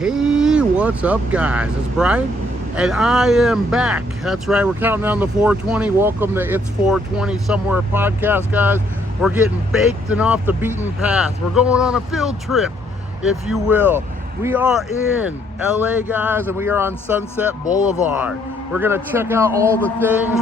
Hey, what's up, guys? It's Brian, and I am back. That's right, we're counting down the 420. Welcome to It's 420 Somewhere podcast, guys. We're getting baked and off the beaten path. We're going on a field trip, if you will. We are in LA, guys, and we are on SunSet Boulevard. We're gonna check out all the things.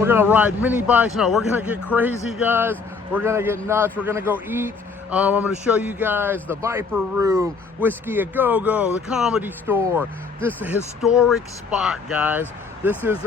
We're gonna ride mini bikes. No, we're gonna get crazy, guys. We're gonna get nuts. We're gonna go eat. I'm going to show you guys the Viper Room, Whiskey A Go-Go, the Comedy Store. This historic spot, guys. This is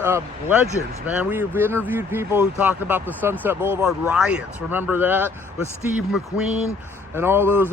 legends, man. We've interviewed people who talk about the Sunset Boulevard riots. Remember that? With Steve McQueen and all those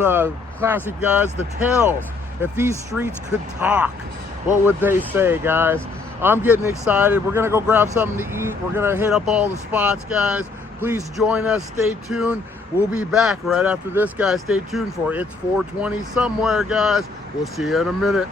classic guys. The tales. If these streets could talk, what would they say, guys? I'm getting excited. We're going to go grab something to eat. We're going to hit up all the spots, guys. Please join us. Stay tuned. We'll be back right after this, guys. Stay tuned for It's 420 Somewhere, guys. We'll see you in a minute.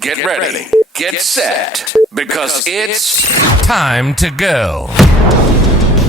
Get ready. Get set. Because it's time to go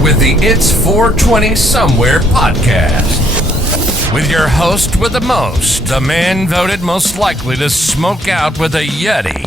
with the It's 420 Somewhere podcast. With your host with the most, the man voted most likely to smoke out with a Yeti,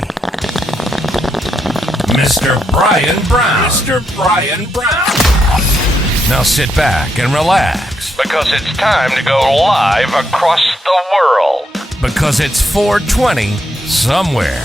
Mr. Brian Brown. Mr. Brian Brown. Now sit back and relax, because it's time to go live across the world. Because it's 420 Somewhere.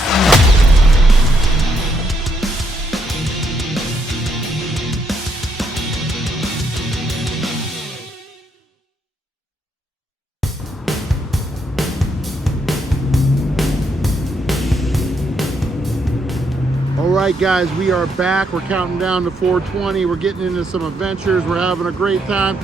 All right, guys, we are back. We're counting down to 420. We're getting into some adventures. We're having a great time.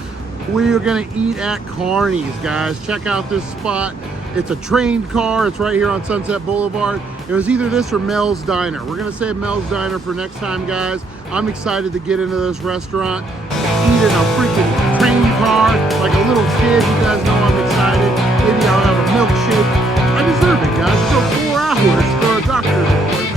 We are going to eat at Carney's, guys. Check out this spot. It's a trained car. It's right here on Sunset Boulevard. It was either this or Mel's Diner. We're going to save Mel's Diner for next time, guys. I'm excited to get into this restaurant, eat in a freaking trained car like a little kid. You guys know I'm excited. Maybe I'll have a milkshake. I deserve it, guys. It took 4 hours for a doctor's appointment.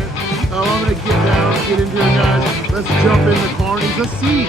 I'm going to get down, get into it, guys. Let's jump into Carney's. Let's see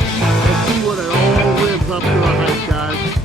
what it all lives up to the hype, guys.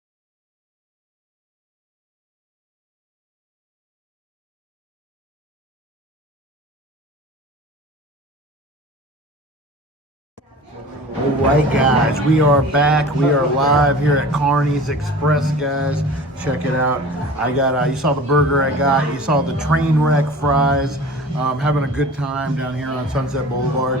All right, guys, we are back. We are live here at Carney's Express, guys. Check it out. I got, you saw the burger I got. You saw the train wreck fries. Having a good time down here on Sunset Boulevard.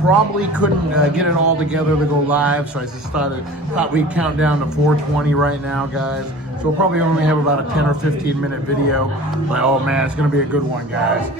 Probably couldn't get it all together to go live, so I just thought we'd count down to 420 right now, guys. So we'll probably only have about a 10 or 15 minute video. But oh man, it's gonna be a good one, guys.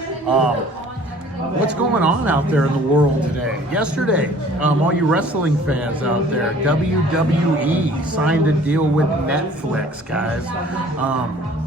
What's going on out there in the world today? Yesterday, all you wrestling fans out there, WWE signed a deal with Netflix, guys,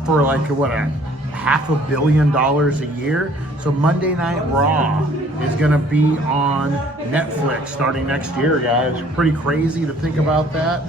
for like, what, $500 million a year. So Monday Night Raw is going to be on Netflix starting next year, guys. Pretty crazy to think about that.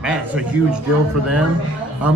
Man, it's a huge deal for them.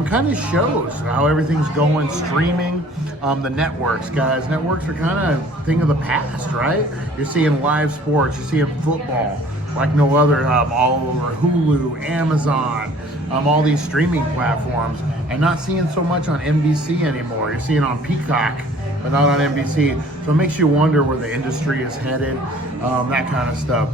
Kind of shows how everything's going streaming. The networks, guys. Networks are kind of a thing of the past, right? You're seeing live sports, you're seeing football like no other, all over Hulu, Amazon, all these streaming platforms, and not seeing so much on NBC anymore. You're seeing on Peacock, but not on NBC. So it makes you wonder where the industry is headed, that kind of stuff.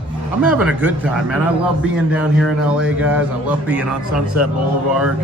I'm having a good time, man. I love being down here in LA, guys. I love being on Sunset Boulevard.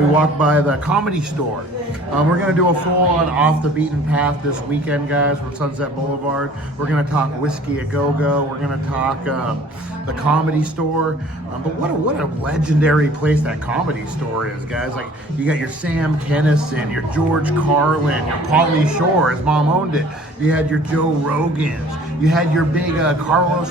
We walked by the Comedy Store. We're going to do a full-on off the beaten path this weekend, guys, from Sunset Boulevard. We're going to talk Whiskey A Go-Go. We're going to talk the Comedy Store. But what a legendary place that Comedy Store is, guys. Like, you got your Sam Kinison, your George Carlin, your Pauly Shore. His mom owned it. You had your Joe Rogans. You had your big Carlos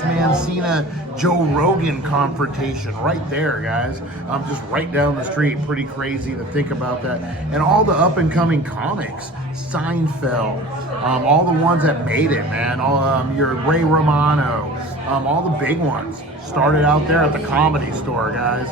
Mencia Joe Rogan confrontation right there, guys. Just right down the street. Pretty crazy to think about that. And all the up and coming comics, Seinfeld, all the ones that made it, man. All your Ray Romano, all the big ones started out there at the Comedy Store, guys.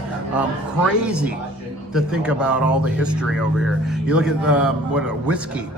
Crazy to think about all the history over here. You look at whiskey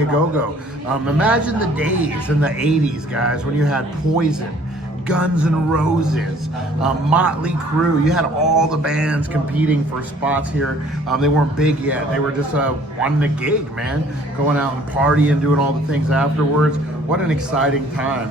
a go-go. Imagine the days in the 80s, guys, when you had Poison, Guns N' Roses, Motley Crue. You had all the bands competing for spots here. They weren't big yet. They were just wanting a gig, man. Going out and partying, doing all the things afterwards. What an exciting time.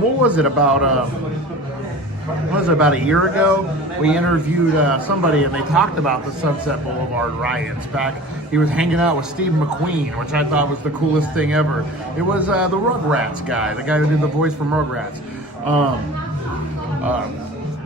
What was it about a year ago? We interviewed somebody and they talked about the Sunset Boulevard riots back. He was hanging out with Steve McQueen, which I thought was the coolest thing ever. It was the Rugrats guy, the guy who did the voice for Rugrats.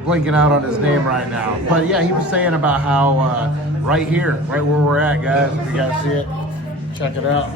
Blinking out on his name right now. But yeah, he was saying about how right here, right where we're at, guys, if you guys see it, check it out.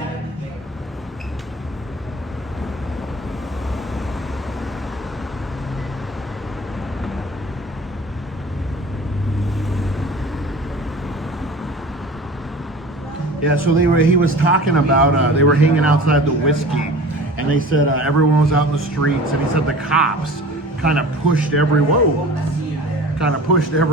Yeah, so he was talking about, they were hanging outside the whiskey, and they said everyone was out in the streets, and he said the cops kind of pushed everyone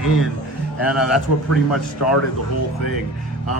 in, and that's what pretty much started the whole thing.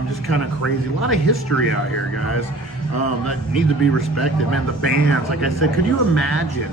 Just kind of crazy. A lot of history out here, guys, that need to be respected, man. The bands, like I said, could you imagine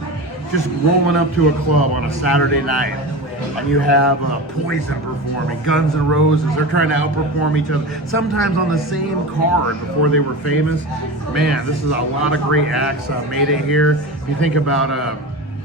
just rolling up to a club on a Saturday night, and you have Poison performing, Guns N' Roses, they're trying to outperform each other, sometimes on the same card before they were famous. Man, this is a lot of great acts made it here. If you think about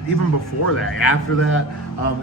even before that, after that,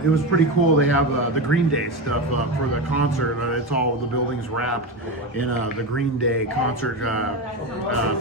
it was pretty cool. They have the Green Day stuff for the concert. It's all the buildings wrapped in the Green Day concert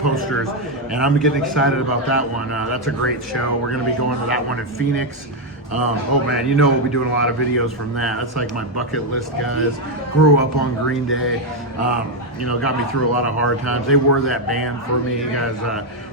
posters, and I'm getting excited about that one. That's a great show. We're going to be going to that one in Phoenix. Oh man, you know we'll be doing a lot of videos from that. That's like my bucket list, guys. Grew up on Green Day. Got me through a lot of hard times. They were that band for me, guys.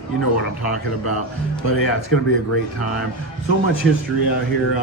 You know what I'm talking about. But yeah, it's going to be a great time. So much history out here.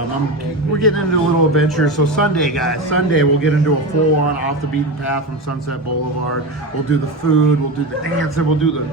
We're getting into a little adventure. So Sunday, guys, Sunday we'll get into a full-on off the beaten path from Sunset Boulevard. We'll do the food, we'll do the dancing, we'll do the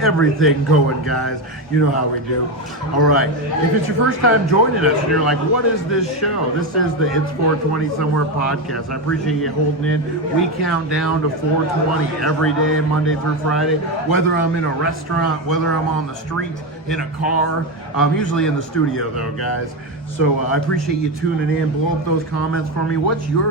everything going, guys. You know how we do. All right. If it's your first time joining us and you're like, what is this show? This is the It's 420 Somewhere podcast. I appreciate you holding in. We count down to 420 every day, Monday through Friday, whether I'm in a restaurant, whether I'm on the street, in a car. I'm usually in the studio though, guys. So I appreciate you tuning in. Blow up those comments for me. What's your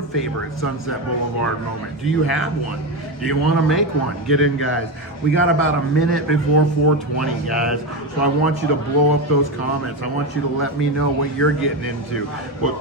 favorite Sunset Boulevard moment? Do you have one? Do you want to make one? Get in, guys. We got about a minute before 420, guys. So I want you to blow up those comments. I want you to let me know what you're getting into. What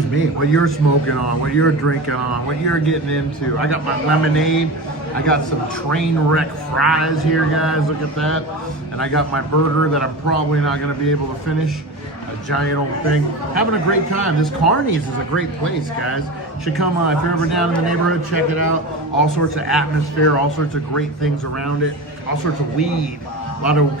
you're smoking on, what you're drinking on, what you're getting into. I got my lemonade. I got some train wreck fries here, guys. Look at that. And I got my burger that I'm probably not going to be able to finish. A giant old thing. Having a great time. This Carney's is a great place, guys. Should come if you're ever down in the neighborhood, check it out. All sorts of atmosphere, all sorts of great things around it. All sorts of weed. A lot of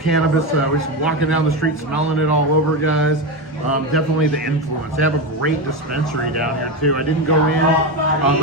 cannabis. We're just walking down the street smelling it all over, guys. Definitely the influence. They have a great dispensary down here, too. I didn't go in.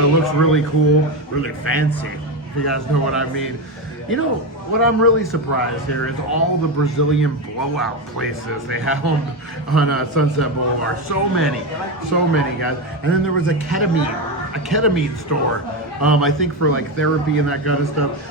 It looks really cool, really fancy, if you guys know what I mean. You know, what I'm really surprised here is all the Brazilian blowout places they have on Sunset Boulevard. So many, guys. And then there was a ketamine store. I think for like therapy and that kind of stuff.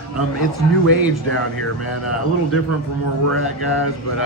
It's new age down here, man. A little different from where we're at, guys, but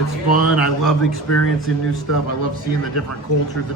it's fun. I love experiencing new stuff. I love seeing the different cultures,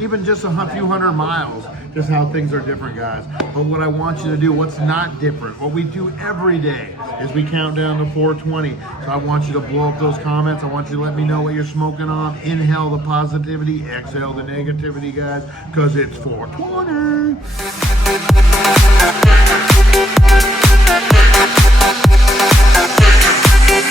even just a few hundred miles, just how things are different, guys. But what I want you to do, what's not different, what we do every day is we count down to 420. So I want you to blow up those comments. I want you to let me know what you're smoking on. Inhale the positivity, exhale the negativity, guys, because it's 420.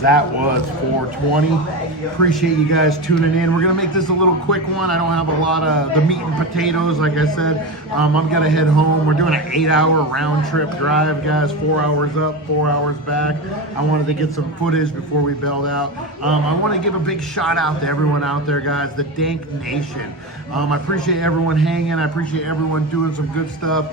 guys, that was 420. Appreciate you guys tuning in. We're gonna make this a little quick one. I don't have a lot of the meat and potatoes, like I said. I'm gonna head home. We're doing an 8-hour round trip drive, guys. 4 hours up, 4 hours back. I wanted to get some footage before we bailed out. I want to give a big shout out to everyone out there, guys, the Dank Nation. I appreciate everyone hanging. I appreciate everyone doing some good stuff,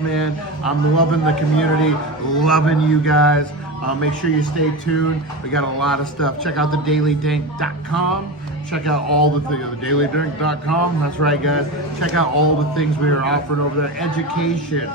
man. I'm loving the community, loving you guys. Make sure you stay tuned. We got a lot of stuff. Check out thedailydank.com. Check out all the things, thedailydank.com. That's right, guys. Check out all the things we are offering over there. Education,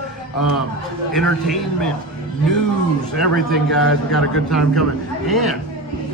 entertainment, news, everything, guys. We got a good time coming. And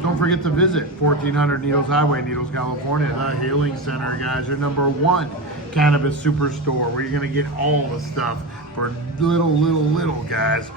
don't forget to visit 1400 Needles Highway, Needles, California, the Healing Center, guys. Your #1 cannabis superstore where you're going to get all the stuff for little, guys.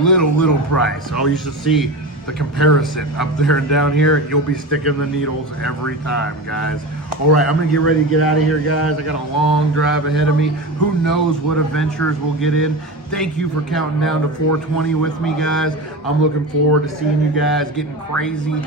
Little price. Oh, you should see the comparison up there and down here. You'll be sticking the needles every time, guys. All right, I'm gonna get ready to get out of here, guys. I got a long drive ahead of me. Who knows what adventures we'll get in. Thank you for counting down to 420 with me, guys. I'm looking forward to seeing you guys getting crazy.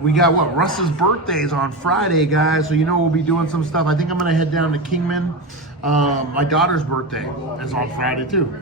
We got Russ's birthday's on Friday, guys, so we'll be doing some stuff. I think I'm gonna head down to Kingman. My daughter's birthday is on Friday too.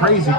Crazy.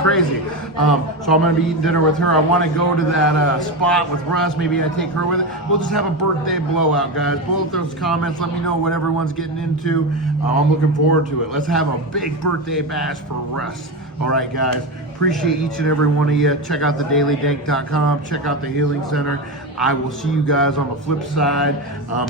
So I'm gonna be eating dinner with her. I want to go to that spot with Russ. Maybe I take her with it. We'll just have a birthday blowout, guys. Both those comments, let me know what everyone's getting into. I'm looking forward to it. Let's have a big birthday bash for Russ. All right, guys. Appreciate each and every one of you. Check out thedailydank.com. Check out the Healing Center. I will see you guys on the flip side.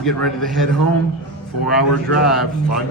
Getting ready to head home. 4-hour drive. Fun.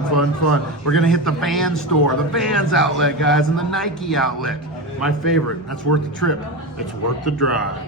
We're going to hit the Vans store, the Vans outlet, guys, and the Nike outlet. My favorite. That's worth the trip. It's worth the drive.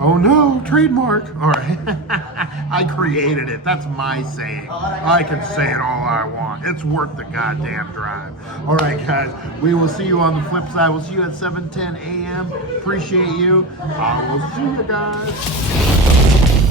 Oh no, trademark. All right. I created it. That's my saying. I can say it all I want. It's worth the goddamn drive. All right, guys. We will see you on the flip side. We'll see you at 7:10 a.m. Appreciate you. I will see you guys.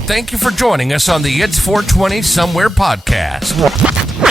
Thank you for joining us on the It's 420 Somewhere podcast.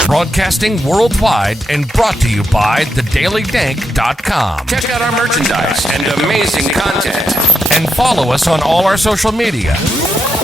Broadcasting worldwide and brought to you by thedailydank.com. Check out our merchandise and amazing content. And follow us on all our social media.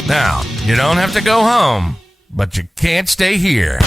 Now, you don't have to go home, but you can't stay here.